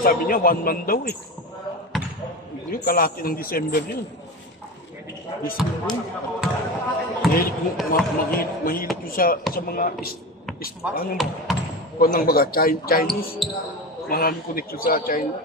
Sabi niya, 1 month daw eh. Yung kalaki ng December yun. December. Mahilig yun sa mga kung nang baga, Chinese. Maraming connection sa China.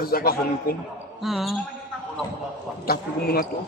At saka Hong Kong. Tapos ko muna to.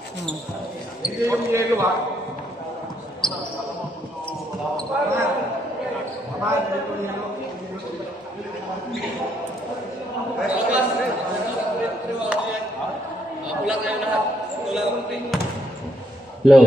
Hello.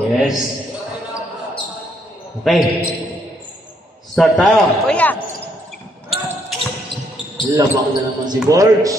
Yes. Okay. Start tayo. Kuya. Lamang na naman si Borge.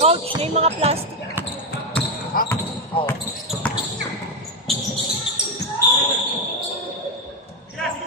Coach, na yung mga plastic.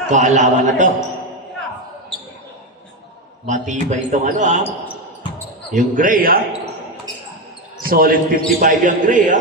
Kaalaman na to. Matibay itong yung gray solid 55 yung gray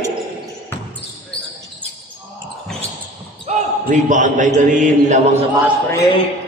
rebound by Garin, lamang sa pass break.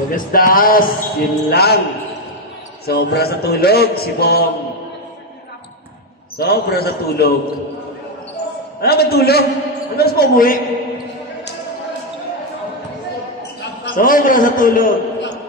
Bagastas, yun lang. Sobra sa tulog si Bong. Sobra sa tulog. Ano ba tulog? Ano mas umuwi? Sobra sa tulog.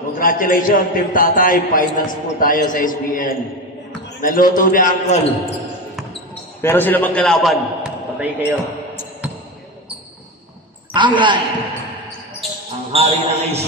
Congratulations, Team Tatay. Finals po tayo sa SBL. Naluto ni Uncle. Pero sila magkalaban. Patay kayo. Angay. Ang hari ng Ace.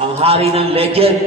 Ang hari ng legend.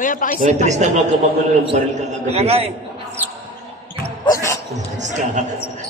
Kuya, pakisip. Kaya Tristan, magkamagulo ng baril ka kagabi.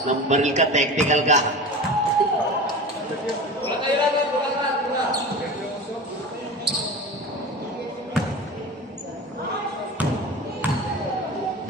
Ng baril ka, technical ka.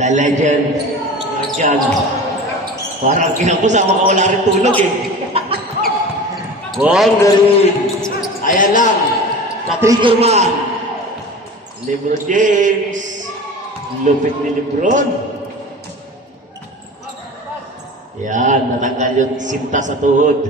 The legend, Marjan. Parang kinapusama ka, wala rin tulog eh. Garin. Ayan lang, ka-trigger man. LeBron James. Lupit ni LeBron. Yan, natanggal yung sinta sa tuhod.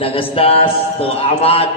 Dagastas to Ahmad.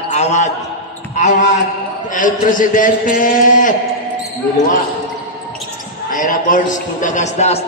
El Presidente. Milwa. Ira Boards to Dagastas.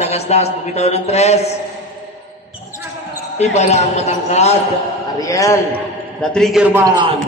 Bumitaw ng 3. Iba lang matangkad. Ariel. The trigger man.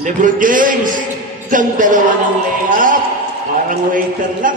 LeBron James. Isang dalawa ng layup. Parang waiter lang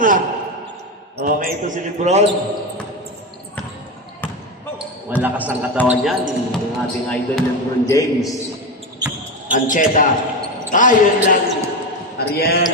Okay, ito si LeBron. Malakas ang katawan yan. Ang ating idol LeBron James. Ancheta. Ayun lang. Ariel.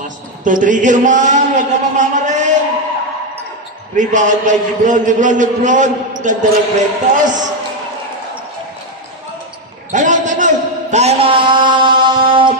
Pass to trigger man. Huwag ka mamamarin. Rebound by LeBron. Ganda ng Ventas. Time out!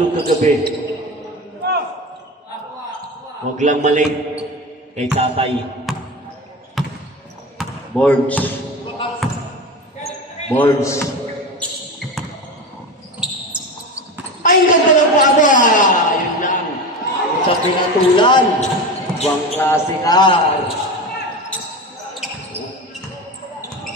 Kagabi. Huwag lang malate kay Tatay. Boards. Ay, ganda ng paba! Yun lang. Sa pinatulan. Buwang klase ka.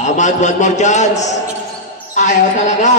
Ahmad, one more chance. Ayaw talaga.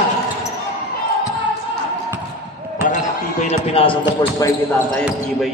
Parang tibay na pinasok na first five ni Tatay. Tibay.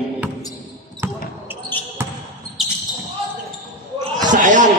Sayang.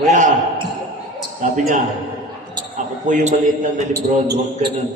Kuya, sabi niya, ako po yung maliit lang na LeBron. Huwag ganun.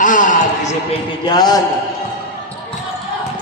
Anticipated yan.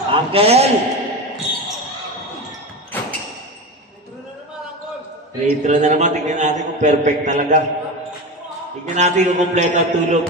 Uncle. Retro na naman. Tingnan natin kung perfect talaga. Tingnan natin kung kompleto ang tulog.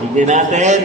Tingnan natin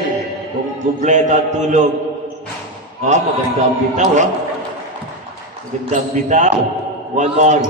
kung kompleto ang tulog. Maganda ang bitaw, Maganda ang bitaw. One more.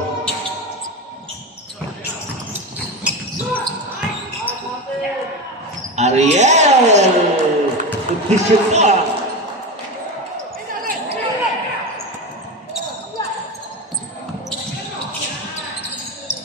Ariel! Kondisyon ka.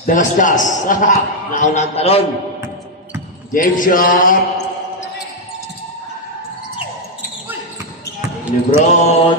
Dagasdas. Nauna ang talon. James shot. Lebron.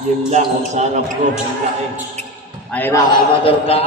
Yun lang ang sarap ko. Ayan na, Amador ka.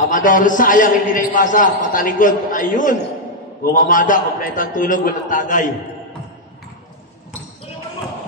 Amador, sayang, hindi na ipasa. Patalikod. Ayun. Bumamada, kompletang tulog, walang tagay.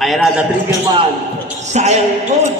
Ayan na, na-trigger man. Sayang good.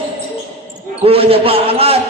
Kuha niya pa angat.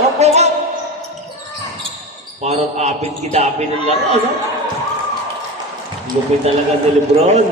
Opo. Parang apit-kitapin ng laro, no? Lupit talaga ni Lebron.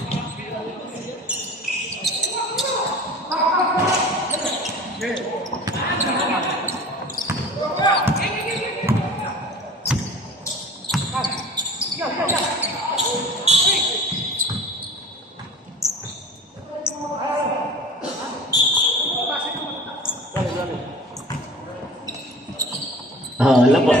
Labas.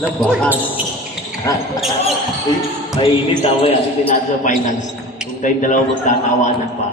Labas. Mainit ako yan. Sige natin sa finals. Kung kayong dalawa magtatawanan pa.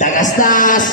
Dagastas!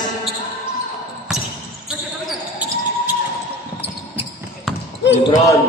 Lebron.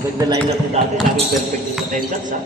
Maganda line up ni dati. Laging perfect yung attendance, ha?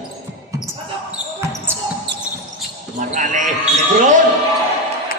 Marale. Lebron!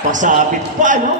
Pasabit pa, no?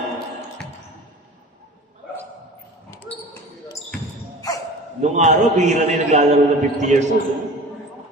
Noong araw, bihira na yung naglalaro ng 50 years old.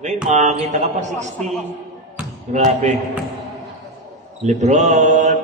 Ngayon, makakita ka pa 60. Grabe. Lebron.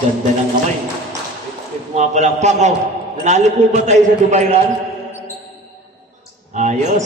Ganda ng kamay. Ito mga palakpak, oh. Nanalo po ba tayo sa Dubai Run? Ayos.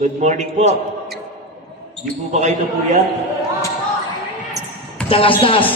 Good morning po. Di po ba kayo napuyat? Dagasdas.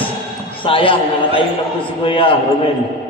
Sayang, nakatayo lang po si Kuya Romel.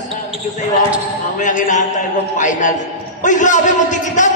Sabi ko sa iyo, mamaya kinahantay ko finals. Uy, grabe mo tikitan!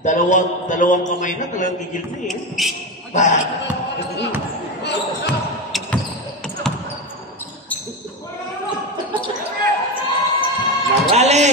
Dalawang kamay na, talagang gigil na eh. Marale!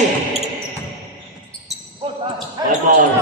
Lemon.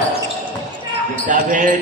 Big Seven.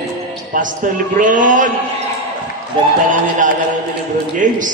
Pastor Lebron. Ganda na nilalaro ni Lebron James.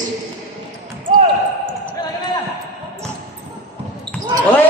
Oy!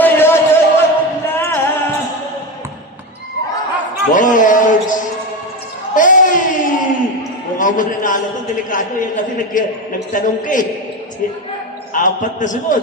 Boards! Hey! Mukhang magnanalo ito, delikado yan kasi nagtanong ka eh. 4 na sunod.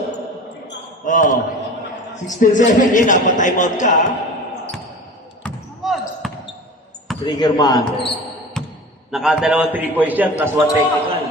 Oh. 16-7 yun, time out ka. Trigger man. Nakadalawang 3 points yan, plus 1 technical.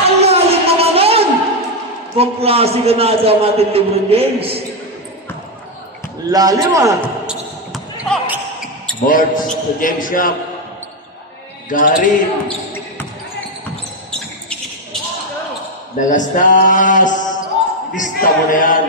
Ang lalim na naman! Kung klase ka na ang ating Lebron James. Lalim ah! Boards to James Cup. Garin. Dagasdas. Lista mo na yan.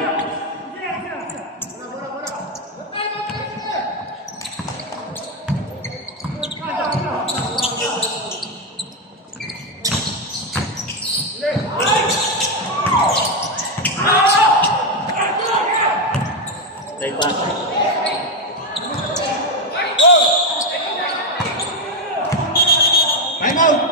Take pass.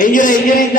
Injury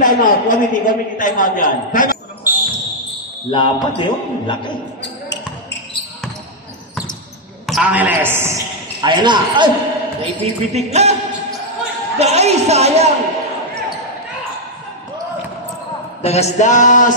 timeout. Committee timeout yan. Lapat yun. Laki. Angeles. Ayan na. Ay! Naipipitik na. Ay, sayang. Dagasdas.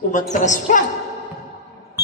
Umatras pa.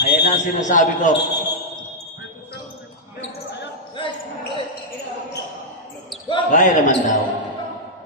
Ayan na sinasabi ko. Kaya naman daw.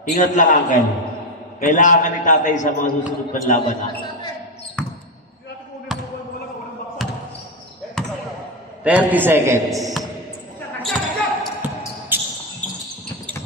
Ingat lang, Uncle. Kailangan ka ni tatay sa mga susunod na laban na. 30 seconds.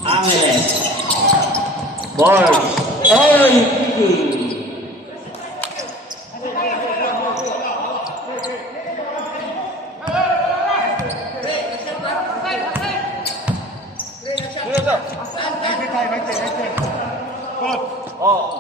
Angeles. Borg. Oy!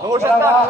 No shot na.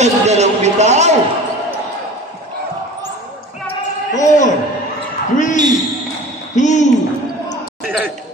Ganda ng bitaw. 4, 3, 2.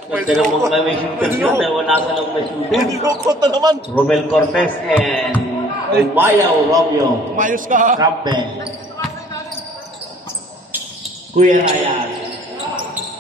Ganda ng mga may shooter yun. Wala ka lang may shooter. Nilukot na naman. Romel Cortez and Umayaw Romeo. Mayos ka. Campbell. Kuya Ryan.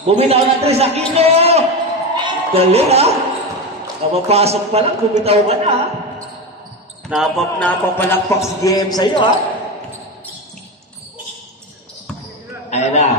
Bumitaw na 3 sa kilo. Galing ha. Kapapasok pa lang, bumitaw ka na ha. Napapalakpak si GM sa'yo ha. Ayan na.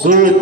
Good.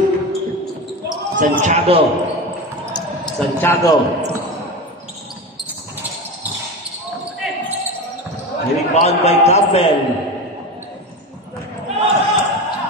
Santiago. Rebound by Campbell.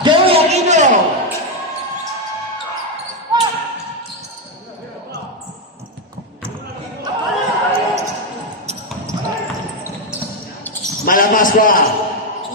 Joey Aquino. Malabas ba?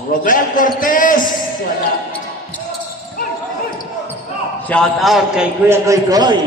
Romel Cortez. Wala. Shout out kay Kuya Goy Goy.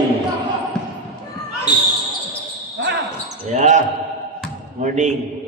Yeah. Morning.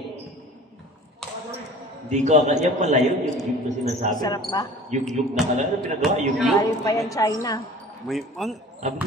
Hindi ko kanya pala yun, yung na sinasabi. Sarap ba? Yung na pala. Ano pinagawa? Yung Ayaw pa yan, China. May, ano?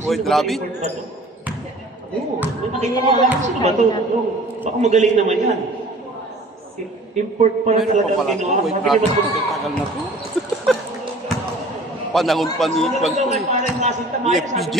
Wait, grabe. Oo. Nakita mo lang. Sino ba ito? Baka magaling naman yan. Import pa lang Meron talaga pa pala ito. ginawa. Wait, Sabi grabe. niya, Tagal na ito. Panahon pa ni FPJ.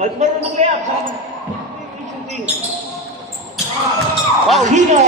Marunong layap. Sabi. Shooting. Wow! Aquino!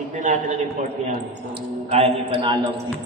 Tignan natin ang import niya. Kung kayang ipanalo ang team.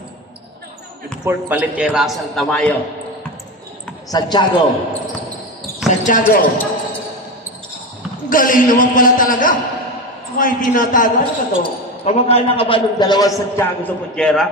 Import palit kay Russell Tamayo. Santiago. Galing naman pala talaga. May tinatago. Ano ba ito? Pamakain na ka ba ng dalawang Santiago sa Pujera?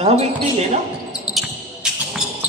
Kahawig din no?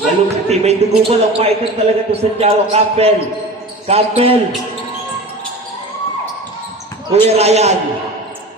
Malungkit may dugo ba lang fighter talaga ito Santiago. Campbell. Kuya Ryan,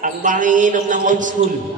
ang manginginom ng old school.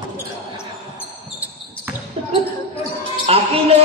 Aquino!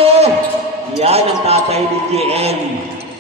Yan ang tatay ni GM.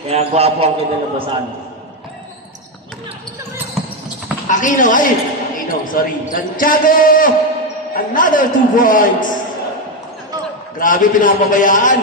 Kaya gwapo ang kinalabasan. Aquino, sorry. Santiago! Another 2 points. Grabe, pinapabayaan.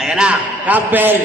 Ayan na, Campbell.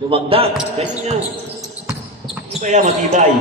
Dumagdag. Ganyan yan. Hindi kaya matibay.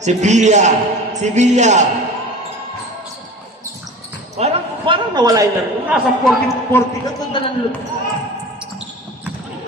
Sevilla. Parang nawala yung laro. Nasa 40 ka.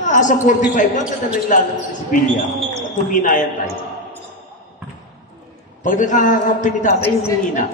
Nasa 45 ka. Tanda naglalo si Sevilla. Puminayan tayo. Pag nakakakampi ni tatay, yung hihina.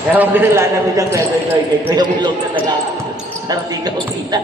Kaya huwag pinaglalaro dyan, kaya Kuya Mulong na nagkakaroon. Tardi ka umina.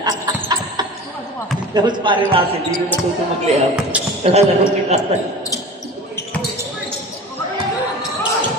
Tapos pare Russell, hindi mo natuto mag-layap. Naglalaro ni tatay.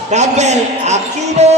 Campbell, Aquino!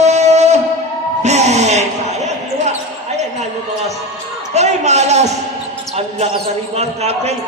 Bang! Ayan, liwa. Ayan na, lumawas. Ay, malas! Ang lakas sa rebound, Campbell!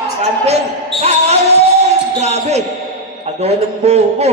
Grabe! Agawa ng buho mo.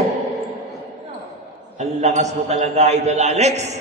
Ang lakas mo talaga, Idol Alex.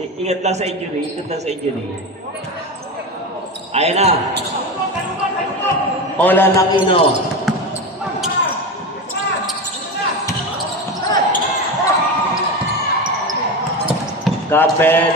Ingat lang sa injury. Ayan na. Ola Aquino. Campbell.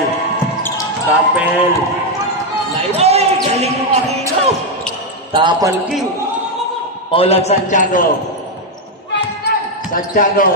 Campbell. Ay, galing yung Aquino. Tapal King. Olan Santiago. Santiago.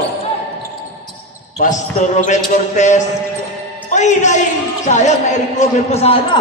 Pastor Romel Cortez. Ay, sayang na Eric Romel pa sana.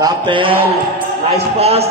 Campbell. Nice pass.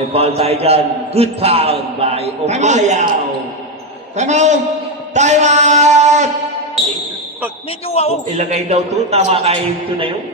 May foul tayo dyan. Good foul by Umayaw. Time out! Time out! Medyo wow. Ilagay daw to. Tama kayo ito na yun.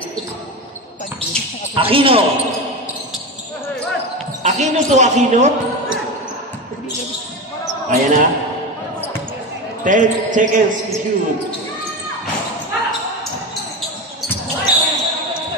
Aquino. Aquino to Aquino. Ayan na. 10 seconds to shoot.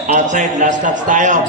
Outside, last touch tayo.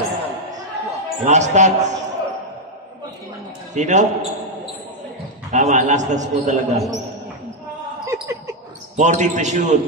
Last touch. Sino? Tama, last touch po talaga. 40 to shoot.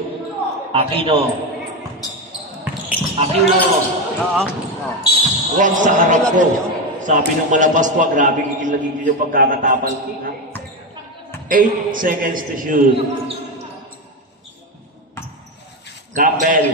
Aquino. Aquino. Huwag sa harap ko. Sabi ng malabas ko, grabe gigil na gigil yung pagkakatapal. 8 seconds to shoot. Campbell.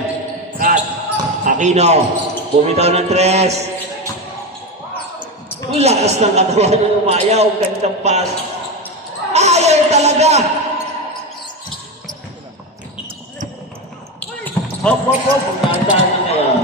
Cut. Aquino. Bumitaw ng 3. Lakas ng katawan ng Umayaw. Gandang pass. Ayaw talaga. Hop. Magandaan na ngayon.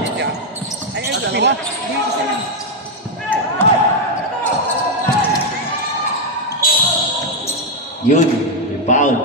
Yun. May foul.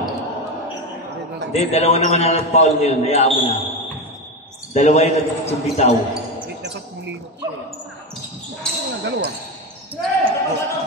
Hindi, dalawa naman ang foul ngayon. Hayaan mo na. Dalawa yung nagsubitaw. Dapat mulino siya. Dalawa.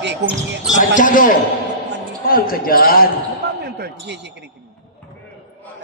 Hindi, kung... Santiago! Foul ka dyan. Paano yan, Tol? Sige, kinikin mo.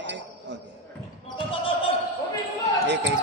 Okay. Okay, good.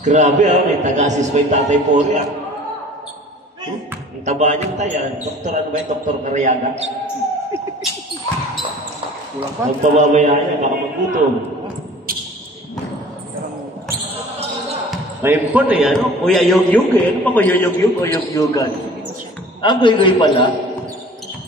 Grabe may taga-assist pa yung Tatay Pori Ang taba niyang tayan. Doktor, ano ba yung Doktor Cariaga? Kulang pa? Magpababayaan niya, baka maggutom. May import ano? Kuya Yug-Yug Ano pa ko Yug-Yug o Yug-Yugan? Goy-Goy pala.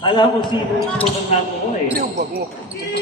Alam mo sino yung tulong nako ko Hindi mo ba mo?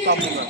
Tama nga.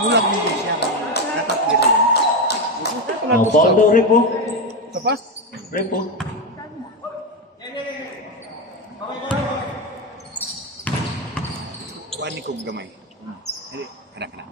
Mulag mo siya. Nakapili. Foul daw, Repo. Tapas? Repo. Wani kong gamay. Kana.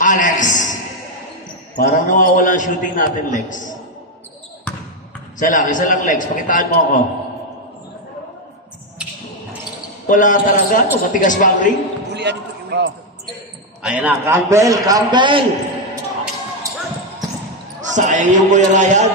Alex! Parang nawawala ang shooting natin, Lex. Isa lang, Lex. Pakitaan mo ako. Wala talaga. Matigas ba ang ring? Ulian ito. Ayan na, Campbell! Sayang yung Kuya Ryan.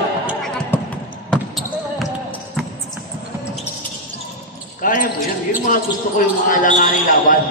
Kaya mo yan. Yung mga gusto ko yung mga alanganing laban.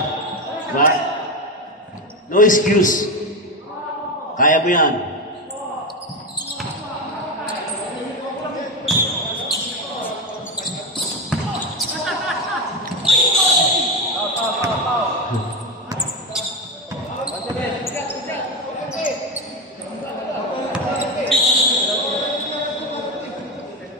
Diba? No excuse. Kaya mo yan.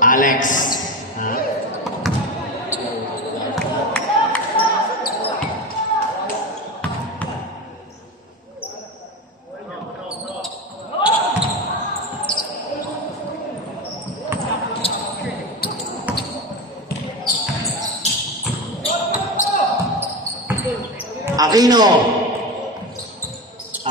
Alex.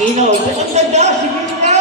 Aquino. Ang ganda, sige na.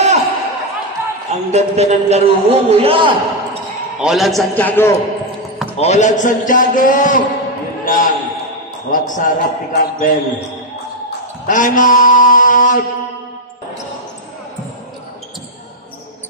Ang ganda ng laro mo, kuya. Olan Santiago. Yun lang. Huwag sarap ni Campbell. Time out!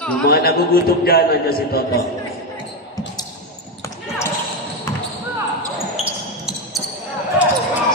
Yung mga nagugutom dyan, nandiyan si Toto.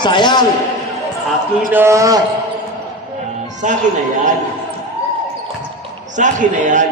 Sayang! Aquino! Sa akin na yan. Sa akin na yan.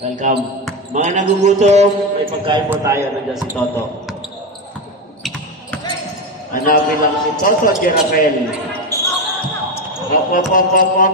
Welcome. Mga nagugutom, may pagkain po tayo. Nandiyan si Toto. Hanapin lang si Toto at Jerapel. Hop.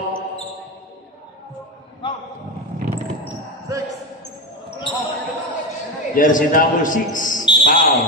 Jersey number 6. Foul.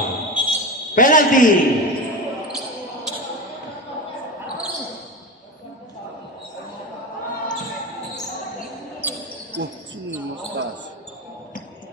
Penalty. Sino yung mas taas?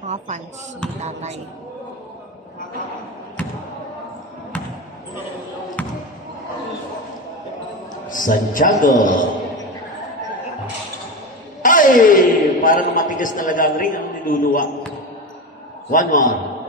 Mga fans ni tatay. Santiago. Ay! Parang matigas talaga ang ring. Ang niluluwa. 1-1.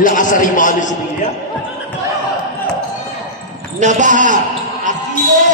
Lakas sa rebound si Villa. Nabaha. Aquino.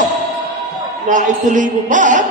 Naituloy mo ba?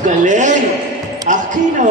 Galing. Aquino.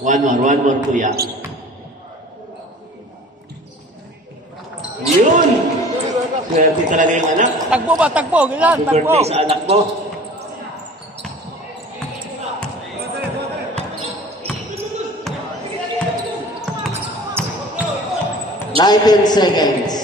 One more kuya. Yun! Swerte talaga yung anak. Tagpo ba? Tagpo. Ganyan. Happy birthday sa anak mo. Nineteen seconds.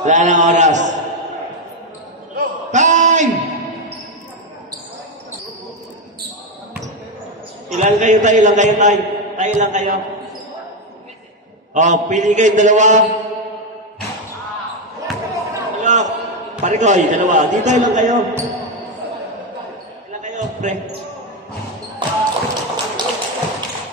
Wala ng oras. Time! Ilan kayo tayo? Tayo lang kayo. Oh, pili kayo dalawa. Hello. Parikoy, dalawa. Dito lang kayo. Ilan kayo, pre?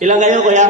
Ilan kayo, kuya?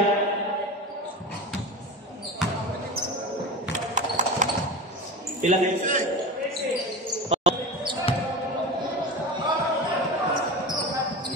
Ilan kayo?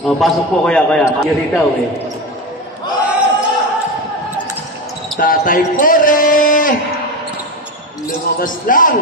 Oh, pasok po kuya. Kaya rito, okay. Tatay Pore! Lumabas lang.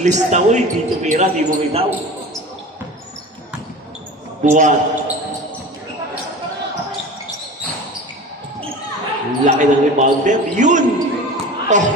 Lista mo, di tumira, di bumitaw. Buwan. Laki ng rebounder. Yun! Oh!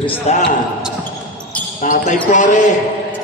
Tristan. Tatay Pore.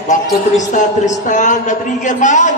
Back to Tristan. Tristan, the trigger man.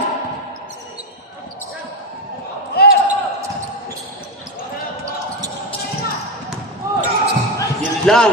Yun lang.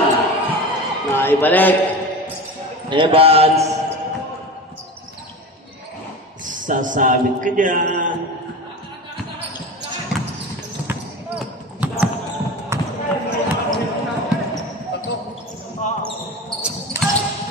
Naibalik. Evans. Sasamit ka dyan.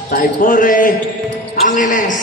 Taipore, Angeles.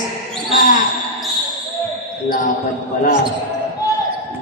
Lapad pala.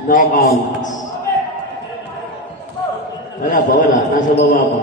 Knockout. Wala. Nasa baba pa.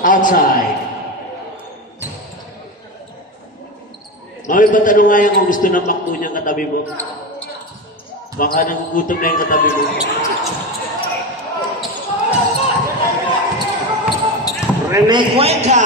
Outside. Mami, ba tanong nga yan kung gusto ng makto niyang katabi mo? Baka nagugutom na yung katabi mo. Rene Cuenca!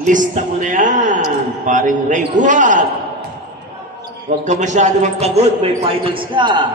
Lista mo na yan. Paring Ray Buwan. Huwag ka masyado magpagod. May finals ka.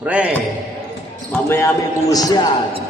Pre, mamaya may buhos yan.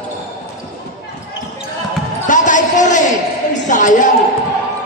Tatay Pore! Ay, sayang.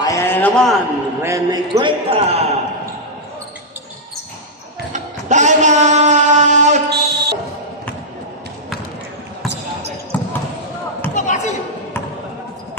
Kaya naman, Rene Cuenca. Time out!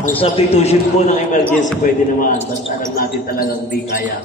Ang substitution po ng emergency pwede naman. Basta alam natin talagang hindi kaya.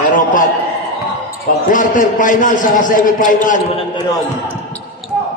Pero pag quarter final saka semi-final, walang ganon.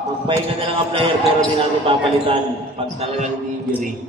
Magpahinga na lang ang player pero di namin papalitan pag talagang injury.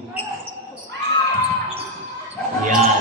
Yan.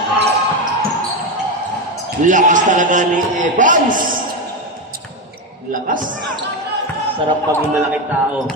Lakas talaga ni Evans. Lakas. Sarap pag yung malaking tao.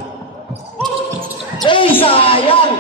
Eh, sayang!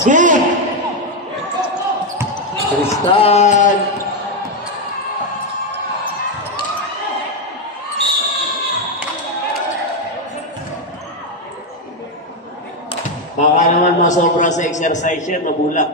Sweet! Tristan! Baka naman masobra sa exercise yan, mabula.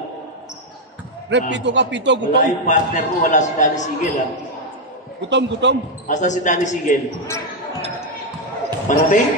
Rep, pito ka, pito, Wala gutom. yung partner mo, wala si Danny Sigel, ha? Gutom, gutom. Asa si Danny Sigel? Parating?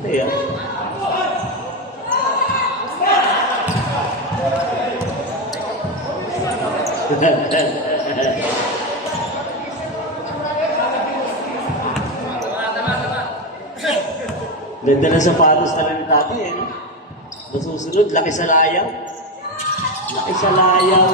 Okay, ha? Ganda na sapatos talaga ni tatay, eh, no? Masusunod, laki sa layang. Laki sa layang.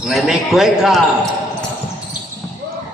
Rene Cuenca.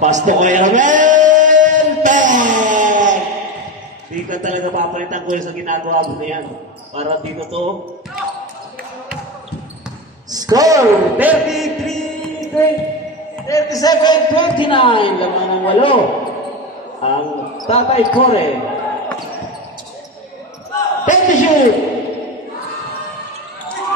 Pasto kay Ramel. Pek! Di ka talaga papalitan ko sa ginagawa mo na yan. Para dito to. Score! 37-29. Laman ng 8. Ang Tatay Kore. 20 shoot!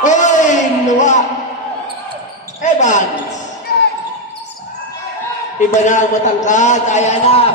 Oy! Luwa! Evans! Iba na ang matangkad. Ayan na.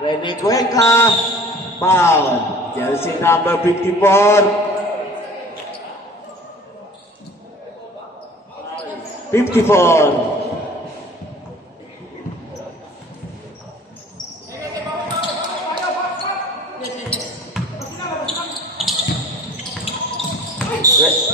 Rene Cuenca. Foul. Jersey number 54. 54.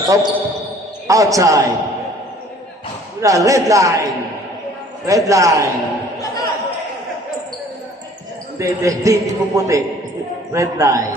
Up, outside. Red line. Red line. Hindi po puti. Red line.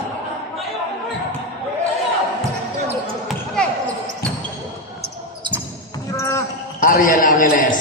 Ariel Angeles.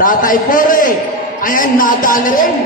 Tatay Pore. Ayan, nadali rin.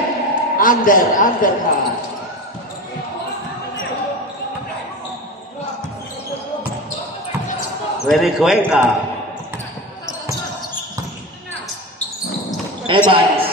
Undercut. Rene Cuenca. Evans.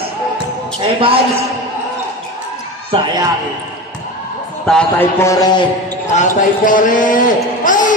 Sayang. Tatay Pore. Ay,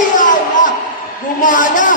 gumana.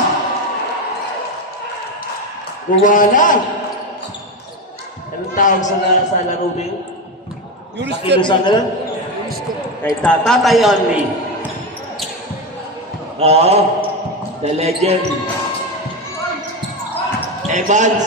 Anong tawag sa laro din? Nakilusan na lang? Kay Tatay only. Oo. The legend. Evans.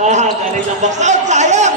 Galing ng box out. Sayang!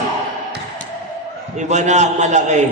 Iba na ang malaki.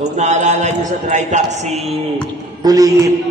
Kung naalala niyo sa dry dock si Bulingit.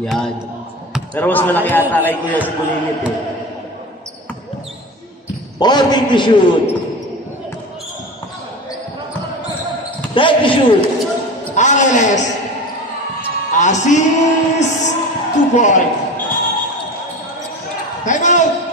Yan. Pero mas malaki ata kay Kuya si Bulingit, eh. 40 to shoot. 30 shoot. Angeles. Assist. 2 points. Time out.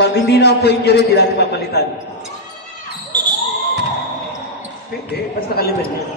Pag hindi na po injury, hindi natin papalitan. Hindi, basta kalimutan niya.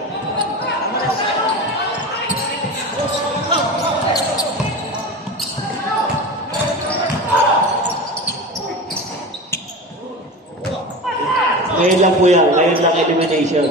Ngayon lang po yan. Ngayon lang elimination.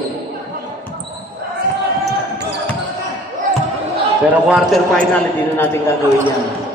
Pero quarter final, hindi na natin gagawin yan.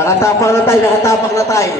Nakatapak na tayo.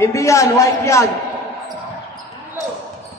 Hindi yan, white yan.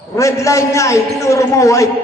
Red line niya eh. Tinuro mo, white.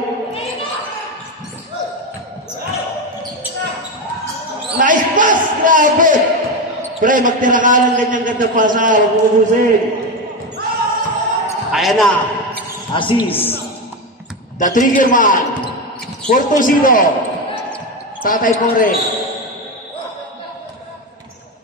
Nice pass! Grabe! Pre, magtira ka lang ganyang ganda pasa. Huwag mo ubusin. Ayan na. Aziz. The trigger man. 4-2-0. Tatay Pore.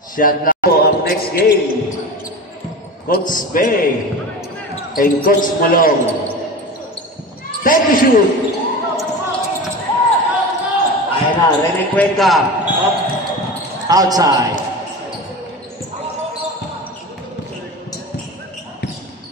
Shot na po ang next game. Coach Bay and Coach Malong. Time to shoot. Ayan na, Rene Cuenca. Up. Outside.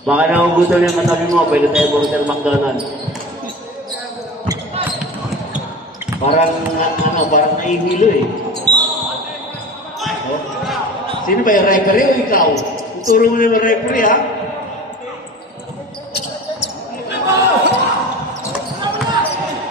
Baka nahugutan yung katabi mo, pwede tayo order McDonald's. Parang, parang naihilo eh. Oh. Sino ba yung referee o ikaw? Ituro mo na yung referee, ha?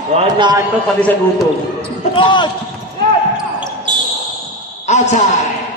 Wala ito, pati sa gutom. Outside.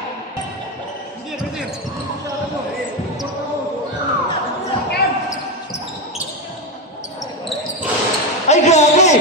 Ay, grabe!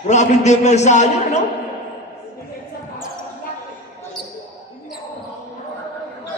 Grabe yung depensa niyo, no?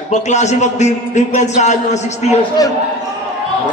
Ibang klase mag-depensa niyo ng 60 years old.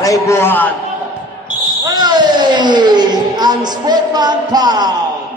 Ray Buhan. Hey! Ang sportman pound.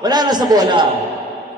Wala na sa bola.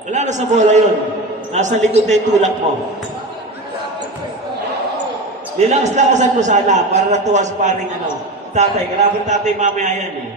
Wala na sa bola yun. Nasa likod na yung tulak mo. Nilangas-langasan mo sana para natuwa sa paring tatay. Grabe tatay mamaya yan eh.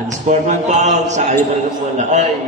Ang sportman pound. Sakali pa rin bola. Ay!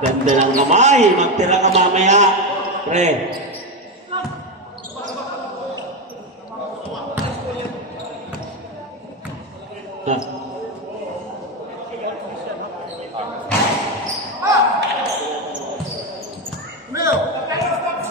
Ganda ng kamay. Magtira ka mamaya. Pre.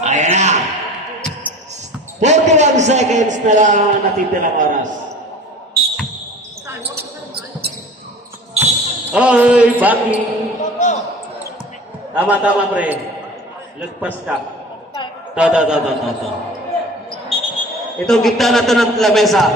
Ayan na. 41 seconds na lang ang natitirang oras. Oy, Baki. Tama, pre. Lagpas ka. To. Itong gitna na ito ng lamesa.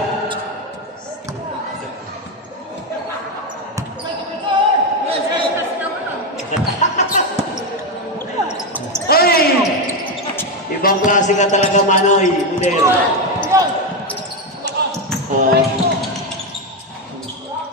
Oy! Ibang klase ka talaga, Manoy. Budel.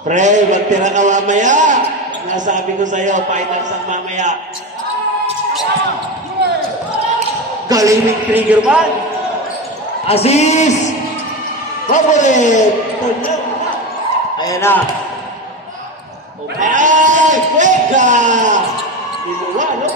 Pre, magtira ka mamaya. Nasabi ko sa'yo, finals ang mamaya. Galing ng trigger man. Aziz! Favorite! Ayan na. Okay! Cuenca! Diluwa, no?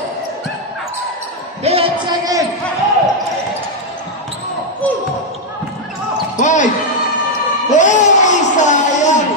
10 seconds! 5! Oy! Sayang!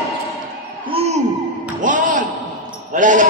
2! 1! Wala na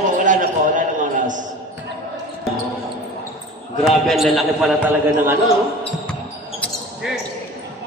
po. Wala na oras. Grabe, ang lalaki pala talaga ng no?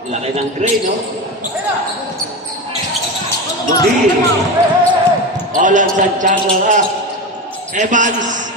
Laki ng gray, no? Budil. Olan Santiago, Evans.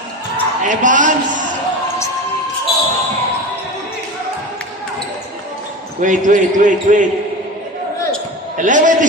Wait. 11 to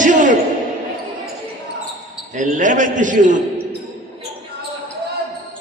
shoot.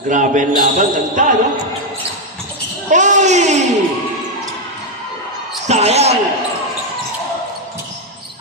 Grabe ang laban. Ganda, no? Oy! Sayang!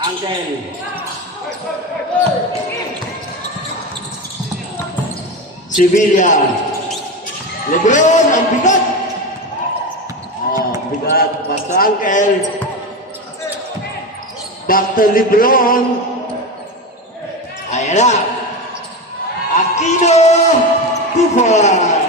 Angel. Sevilla. Lebron, ang bigat. Bigat. Basta Angel. Dr. Lebron. Ayan na. Aquino. Tufan.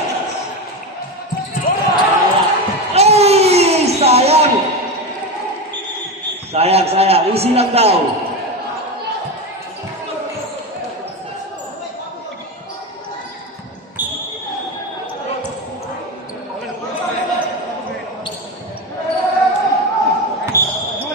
Sayang. Easy lang daw.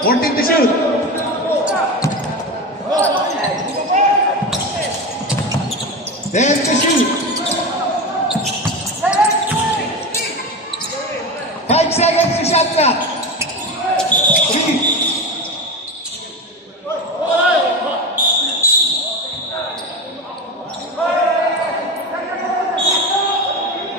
Wanting to shoot.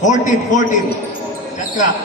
14. Shot clock.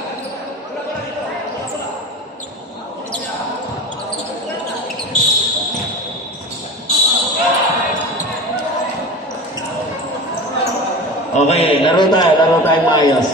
Okay, laro tayo maayos.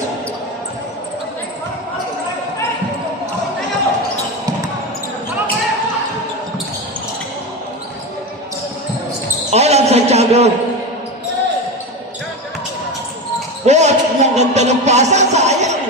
Alan Santiago. What? Ang ganda ng pasa, sayang.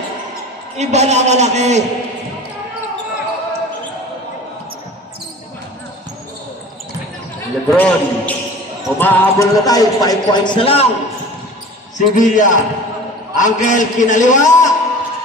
Iba na malaki. Lebron. Umahabol na tayo, 5 points na lang. Sevilla. Angel kinaliwa.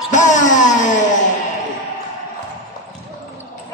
Bang!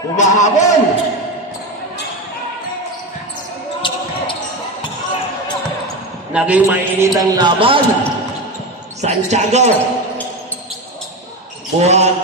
Umahabol. Naging mainit ang laban. Santiago. Buhat.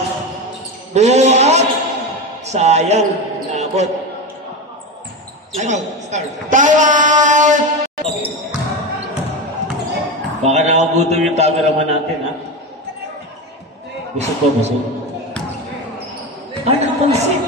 Sayang. Nabot. Time out! Baka nakagutom yung cameraman natin, ha? Busog ba, busog? Ay, napansin.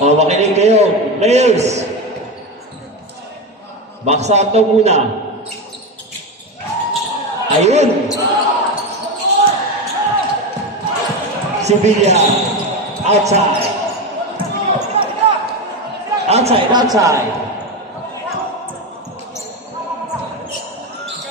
O, makinig kayo. Players. Baksa ito muna. Ayun. Sevilla. Outside. Outside.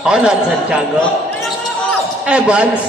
Alan Santiago. Evans.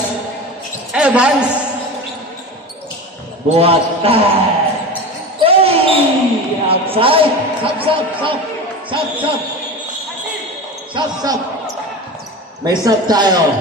Buat. Hey! Outside. Stop. May stop tayo.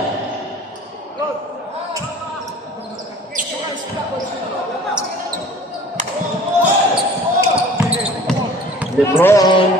Lebron.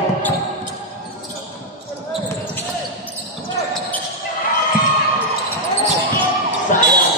Sayang.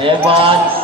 Evans.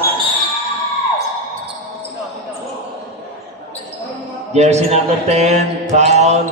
Jersey number 10, foul.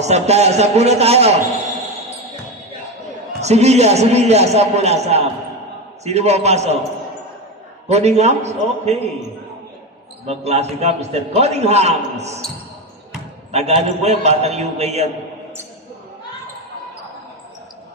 Sab muna tayo. Sevilla, sab muna, sab. Sino ba pasok? Cunningham? Okay. Magklase ka, Mr. Cunningham. Taga-ano po yan, batang UK yan.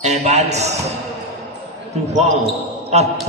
Evans. 2 foul. 1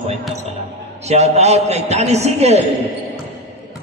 point na pala. Shout out kay Danny Sigel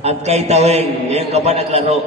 at kay Taweng. Ngayon ka ba naglaro?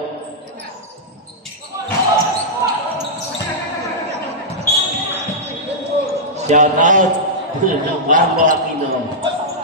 Shout out ng Marlo Aquino.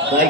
Koy.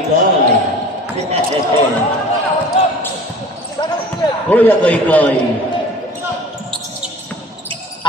Kuya Koy.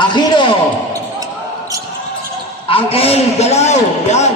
Aquino. Angel, galaw. Yan.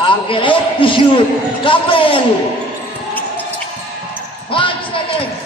Angel, to shoot. Kapel. 5 seconds.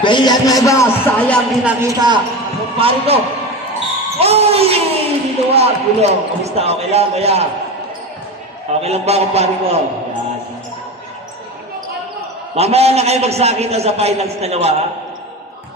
Villanueva, sayang din nakita. Kumpari ko. Uy! Dinuwag. Gulong. Kamusta? Okay lang, kaya? Okay lang ba, kumpari ko? Yan. Mamaya na kayo magsakita sa finals dalawa, ha?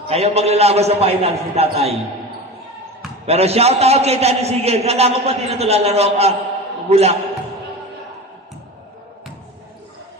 Kayo maglalaban sa finals ni Tatay. Pero shout out kay Danny Sigel. Kala ko pa din na ito lalaro ka. Bulak.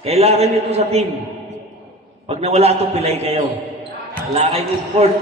Kailangan nito sa team. Pag nawala ito, pilay kayo. Wala kayo yung board.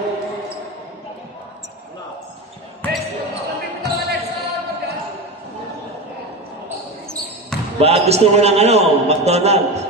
Ba gusto mo ng McDonald's?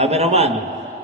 Cameraman.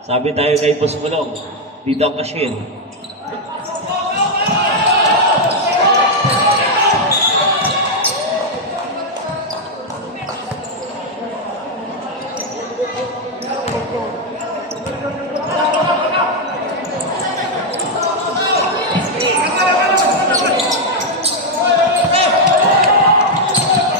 Sabi tayo kay Boss Bulong. Dito ang cashier.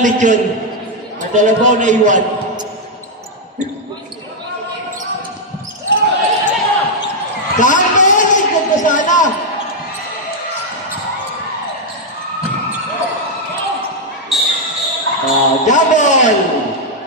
Nagagalit yun. Nadalabaw na iwan. Carmen! Ikot mo sana! Jabol!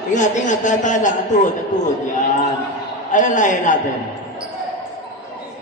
Ingat, tata lang. Atuhod. Yan. Alalayan natin.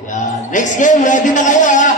Yan. Next game, ready na kayo, ha?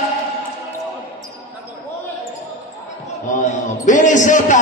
Minnesota!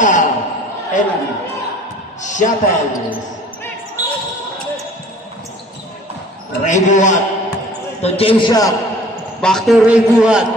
And Shuttles. Ray Buhat to James Shop. Back to Ray Buhat.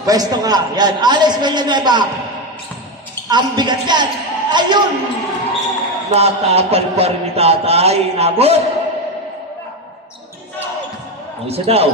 Pwesto ka. Yan. Alex Villanueva. Ang bigat yan. Ayun! Natapal pa rin ni tatay. Nabot. O isa daw.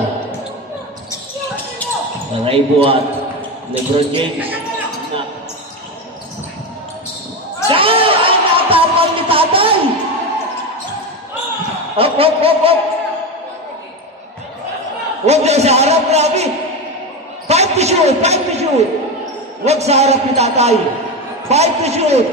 Ray Buhat. LeBron James. Ay, natapal ni tatay. Op. Huwag na sa harap, grabe. 5 to shoot. Huwag sa harap ni tatay. 5 to shoot.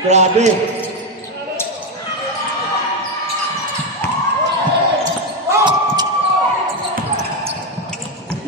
Grabe.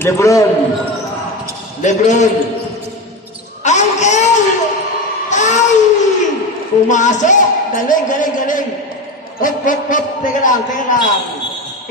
LeBron. Uncle! Ay! Pumasok! Galing. Hop. Teka lang.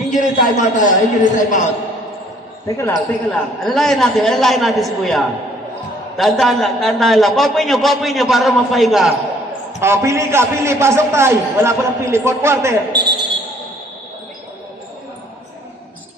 Injury timeout tayo. Teka lang. Alalayan natin si Kuya. Tandaan lang. Copy nyo para mapahinga. Pili. Pasok tayo. Wala pa ng pili. 4 quarter.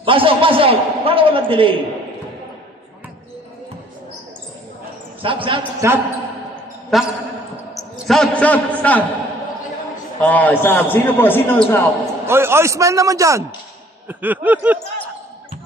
Pasok. Para walang delay. Stop. Stop. Sino stop? Oy, smell naman dyan.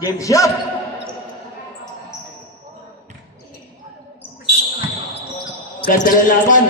James Shop. Ganda na laban.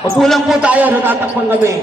Pagkulang po tayo, natatakpan kami.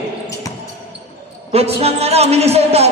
Coach ng Minnesota.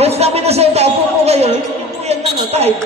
Coach ng Minnesota, upo po kayo. Hindi po yan lang, type.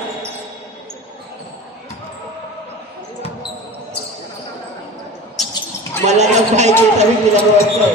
Malagang kahit yung tawid nila mo ito.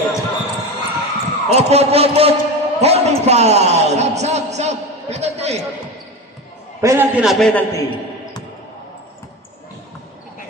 Op. Holding foul. Stop. Penalty.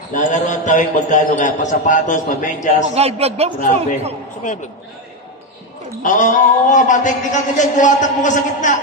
Lalaro ang tawid magkano kaya pasapatos, pamedyas. High blood ba? Grabe. Sa high blood. Oo, mateknika ka dyan. Kuhatak mo ka sa gitna.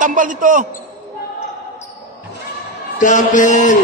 Tambal ito. Kapel.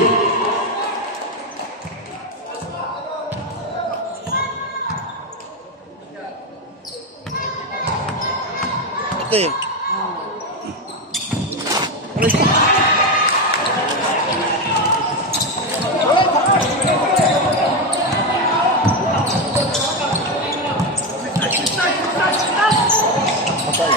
Okay.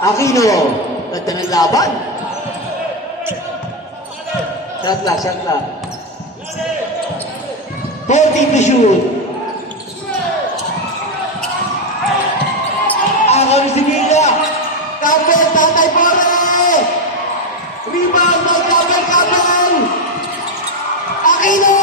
Aquino, ganda ng laban. Shot lang. 40 to shoot. Ako si Mila. Kapel, tatay pare. Rebound ng Kapel. Aquino.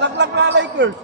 Laglag na Lakers.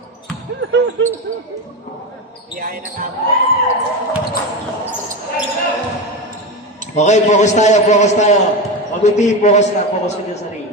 Okay, focus tayo. Committee, focus ka dyan sa ring.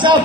sub.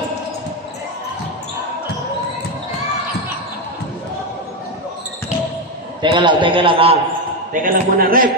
Teka lang ha. Teka lang muna, rep.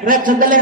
Rep, sandali.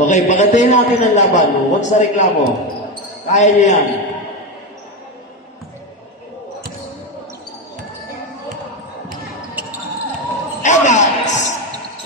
Okay, pagkatayin natin ang laban. Huwag sa reklamo. Kaya niyo yan. Evans!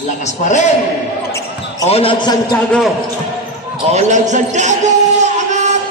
Lakas pa rin! Olad Santiago! Olad Santiago! Angat!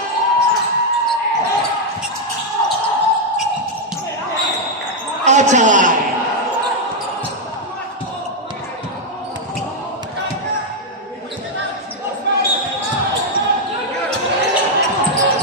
Outside!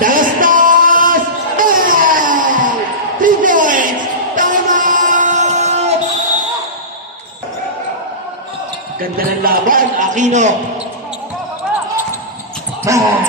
Dalastas! Bang! 3 points! Timeout! Ganda ng laban, Aquino. Bang!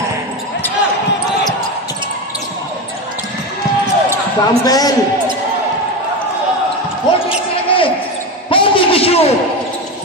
Campbell! 40 seconds! 40 to shoot!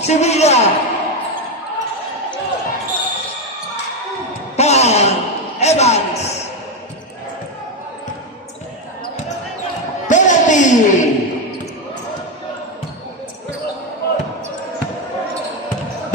Sevilla! Bang! Evans!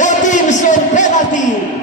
Both teams on penalty.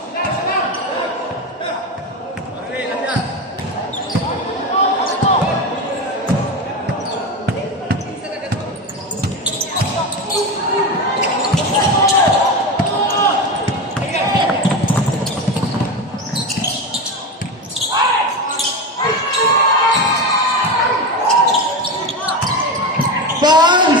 Fans!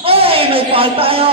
Ay, may foul tayo.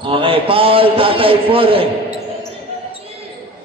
Okay, foul, Tatay Fore.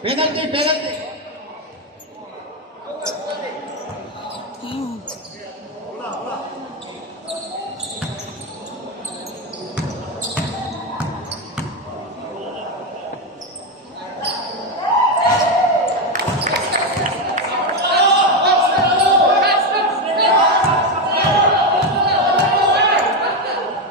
Penalty, penalty.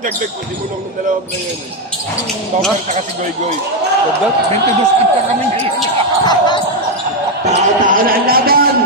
Dagdag ko, di mo lang ng dalawang na yan. Tawag ka kasi goy-goy. Dagdag, 22 speed pa kami ngayon. Tao na ang laban.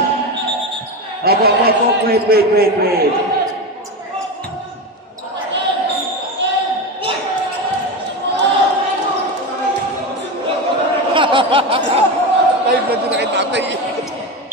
Wait. Ay, ba't na kay tatay?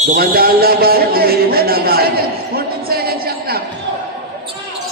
Gumanda ang laban, umilit na laban. 14 seconds shot clock.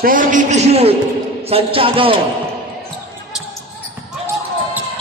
40 to shoot. Santiago.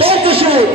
10 to shoot.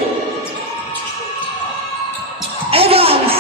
Evans.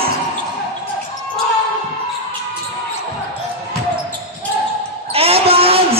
Evans.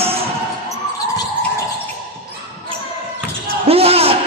Buhat.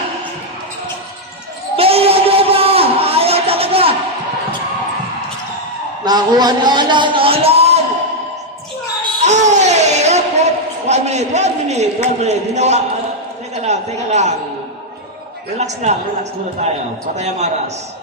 Bella. Ayaw talaga. Nakuha ni Olan. Ay! One minute. Ginawa. Teka lang. Relax muna tayo. Patay ang maras.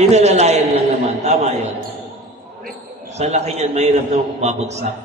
Inalalayan lang naman. Tama yun. Sa laki niyan, mahirap na babagsak.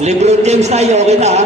LeBron James tayo. Okay na, ha?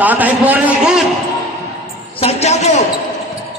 Tatay Fore, good! Santiago!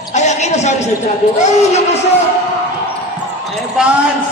Ay, Aquino, sorry, Santiago. Ay, yung puso! Evans!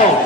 Oh,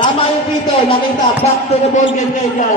tama yung pito, nakita, back to the ball game kayo dyan.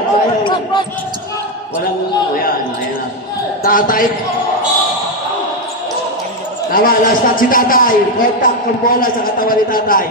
Walang, ayan. Tatay. Tama, last touch si Tatay. Contact ng bola sa katawan ni Tatay.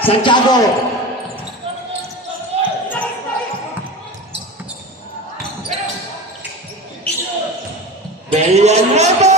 Santiago. Villanueva!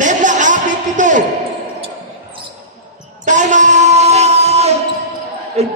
Deadlock, 52. Time out!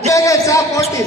Jagat sa 14.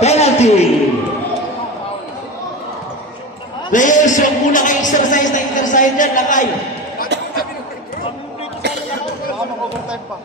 Penalty. Players, huwag muna kayo exercise na exercise dyan, lakay. Baka mag-overtime pa.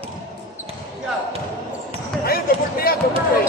Ayun, double play yan, double play.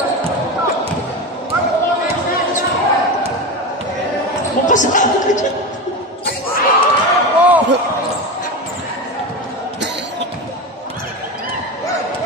Magpasama ka dyan.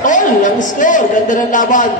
All, ang score. Ganda ng laban.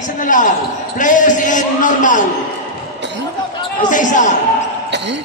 Isa na lang. Players in normal. Isa.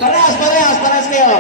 Parehas kayo.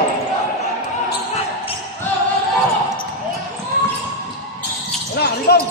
Wala, rebound.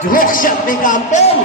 Great shot ni Campbell.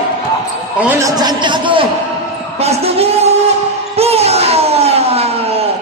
All at Santiago. Pasto niyo. Buwan!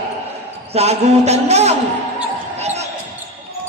Sagutan lang.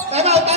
Time out.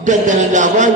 Ganda ng laban.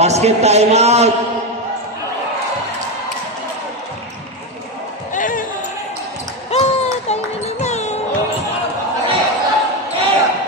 Basket timeout.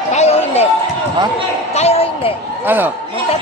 Tayo hindi. Ha? Tayo hindi. Ano?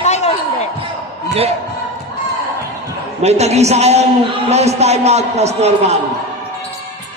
Tayo hindi. Hindi. May tag-isa kayong plus timeout plus normal.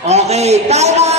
Okay, timeout!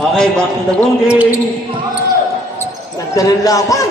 Okay, back to the ball game. Ganda ng laban.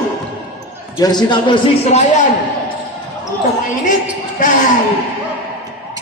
Jersey number 6, Ryan. Ito mainit. Kay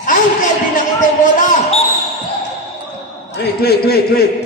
Angel, di nakita yung bola. Wait.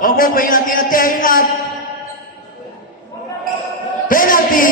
Opo, ingat. Penalty!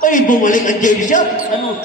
Ay, bumalik ang James shot. Ano?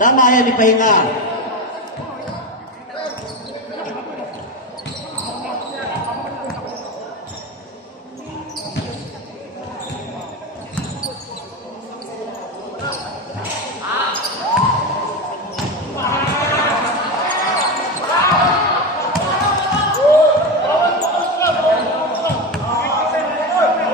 Tama yan, ipahinga.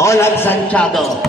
Olan Sanchado.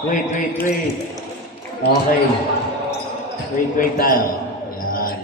Wait. Okay. Wait tayo. Yan.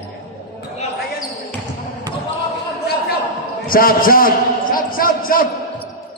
Sub.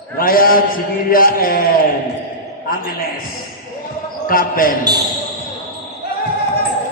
Ryan, Sevilla, and Angeles. Captain.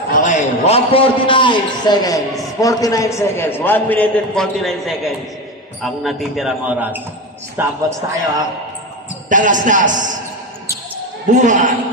Okay, 149 seconds. 49 seconds. 1 minute and 49 seconds. Ang natitirang oras. Stopwatch tayo ha. Dalastas. Buhan.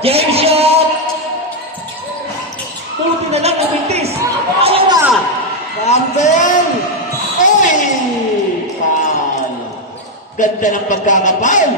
James shot. Tuloy na lang ang mintis. Ano na? Campbell. Oy! Foul. Ganda ng pagkakapal.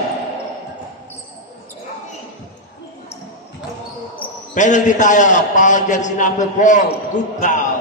Penalty tayo. Foul jersey number 4. Good foul.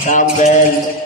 Campbell.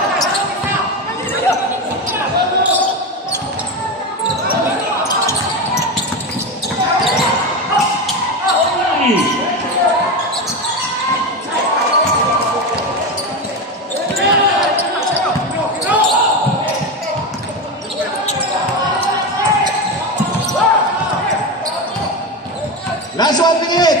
Last 1 minute.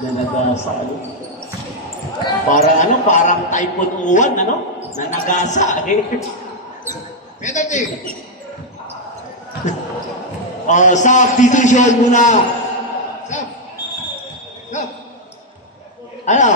Nanagasa. Parang Typhoon Uwan, Nanagasa, Penalty. Substitution muna. Sub. Ano?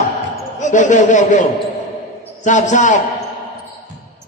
Go. Sub.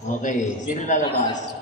Okay, sino lalabas?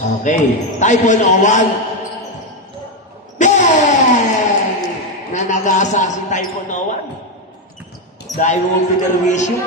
Okay, Typhoon Uwan. Bang! Nanagasa si Typhoon Uwan. Dahil mo pinarwisyo.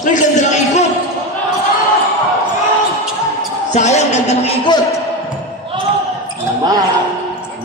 Ay, ganda ng ikot. Sayang, ganda ng ikot.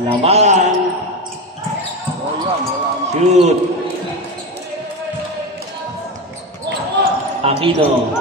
Laman. Shoot. Aquino.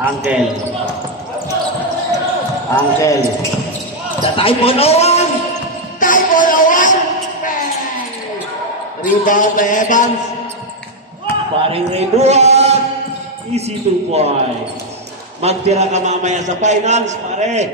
Angkel. Sa Typhoon Uwan. Rebound kay Evans. Paring Ray Buwan. Easy 2 points. Magtira ka mamaya sa finals, pare.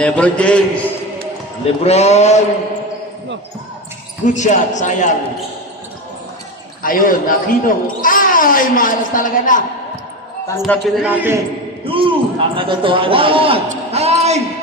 LeBron James. Good shot, sayang. Ayun, Aquino. Ay, malas talaga na. Tanggapin na natin. Ang katotohanan. Time.